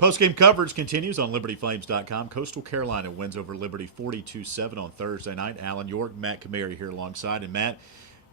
Post-game coverage continues on LibertyFlames.com. Coastal Carolina wins over Liberty 42-7 on Thursday night. Alan York, Matt Kamary here alongside. And Matt,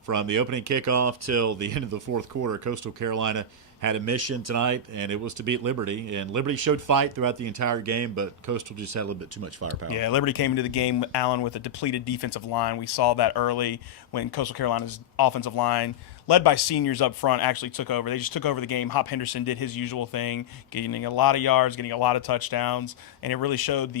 from the opening kickoff till the end of the fourth quarter, Coastal Carolina had a mission tonight, and it was to beat Liberty. And Liberty showed fight throughout the entire game, but Coastal just had a little bit too much firepower. Yeah, Liberty came into the game, Allen, with a depleted defensive line. We saw that early when Coastal Carolina's offensive line, led by seniors up front, actually took over. They just took over the game. Hop Henderson did his usual thing, getting a lot of yards, getting a lot of touchdowns, and it really showed the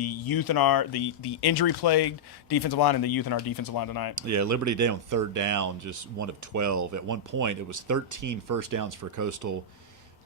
youth in the injury-plagued defensive line and the youth in our defensive line tonight. Yeah, Liberty Day on third down, just 1 of 12. At one point, it was 13 first downs for Coastal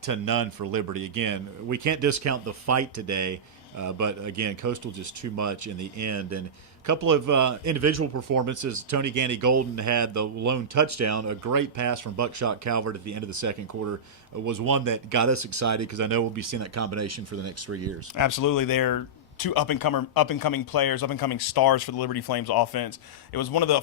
to none for Liberty. Again, we can't discount the fight today, but again, Coastal just too much in the end. And a couple of individual performances. Tony Gandy-Golden had the lone touchdown. A great pass from Buckshot Calvert at the end of the second quarter was one that got us excited because I know we'll be seeing that combination for the next 3 years. Absolutely. They're two up-and-coming players, up-and-coming stars for the Liberty Flames offense. It was one of the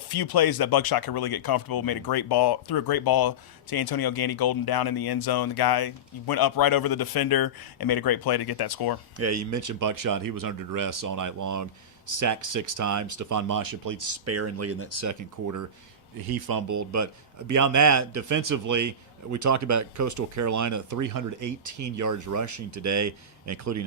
few plays that Buckshot could really get comfortable, threw a great ball to Antonio Gandy-Golden down in the end zone. The guy went up right over the defender and made a great play to get that score. Yeah, you mentioned Buckshot. He was under duress all night long. Sacked 6 times. Stefan Masha played sparingly in that second quarter. He fumbled. But beyond that, defensively, we talked about Coastal Carolina, 318 yards rushing today, including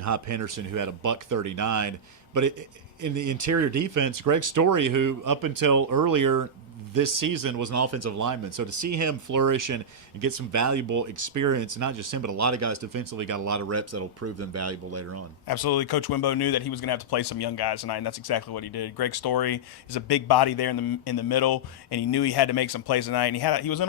Hop Henderson, who had a $139. But in the interior defense, Greg Story, who up until earlier this season was an offensive lineman. So to see him flourish and get some valuable experience, not just him, but a lot of guys defensively got a lot of reps that'll prove them valuable later on. Absolutely. Coach Wimbo knew that he was going to have to play some young guys tonight, and that's exactly what he did. Greg Story is a big body there in the middle, and he knew he had to make some plays tonight. And he was in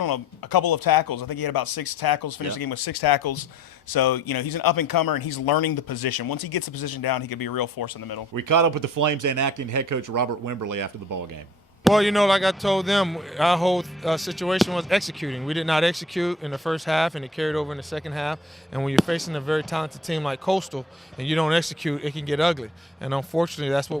on a couple of tackles. I think he had about 6 tackles, finished the game with 6 tackles. So, he's an up-and-comer, and he's learning the position. Once he gets the position down, he could be a real force in the middle. We caught up with the Flames and acting head coach Robert Wimberly after the ball game. Well, like I told them, our whole situation was executing. We did not execute in the first half, and it carried over in the second half. And when you're facing a very talented team like Coastal and you don't execute, it can get ugly. And unfortunately, that's what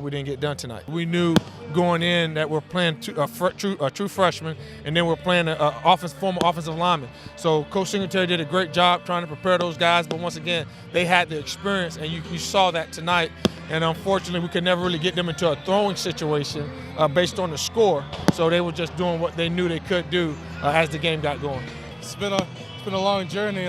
we didn't get done tonight. We knew going in that we're playing a true freshman, and then we're playing a former offensive lineman. So Coach Singletary did a great job trying to prepare those guys, but once again, they had the experience, and you saw that tonight. And unfortunately, we could never really get them into a throwing situation based on the score. So they were just doing what they knew they could do as the game got going. It's been a long journey.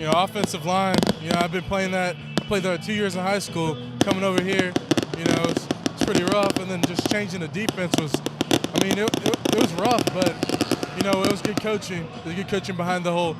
Offensive line. I've been played that 2 years in high school. Coming over here, it's pretty rough. And then just changing the defense was, it was rough, but it was good coaching. It was good coaching behind the whole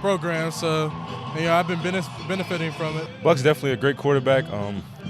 program. So I've been benefiting from it. Buck's definitely a great quarterback.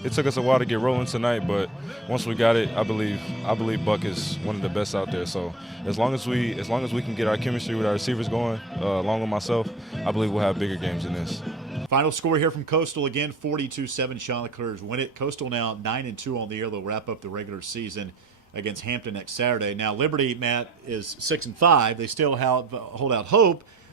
It took us a while to get rolling tonight, but once we got it, I believe Buck is one of the best out there. So as long as we can get our chemistry with our receivers going, along with myself, I believe we'll have bigger games than this. Final score here from Coastal again, 42-7. Chanticleers win it. Coastal now 9-2 on the year. They'll wrap up the regular season against Hampton next Saturday. Now Liberty, Matt, is 6-5. They still hold out hope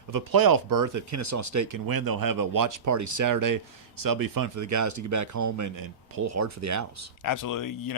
of a playoff berth. If Kennesaw State can win, they'll have a watch party Saturday. So that'll be fun for the guys to get back home and pull hard for the Owls. Absolutely. You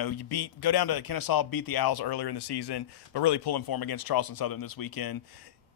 go down to Kennesaw, beat the Owls earlier in the season, but really pulling form against Charleston Southern this weekend.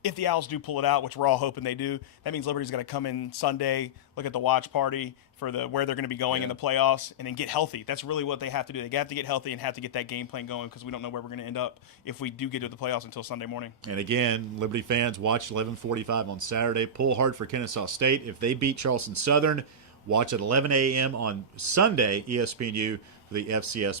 If the Owls do pull it out, which we're all hoping they do, that means Liberty's going to come in Sunday, look at the watch party for where they're going to be going in the playoffs, and then get healthy. That's really what they have to do. They have to get healthy and have to get that game plan going because we don't know where we're going to end up if we do get to the playoffs until Sunday morning. And again, Liberty fans, watch 11:45 on Saturday. Pull hard for Kennesaw State. If they beat Charleston Southern, watch at 11 a.m. on Sunday, ESPNews, for the FCS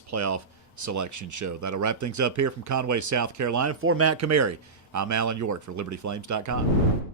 Playoff Selection Show. That'll wrap things up here from Conway, South Carolina. For Matt Kamary, I'm Alan York for LibertyFlames.com.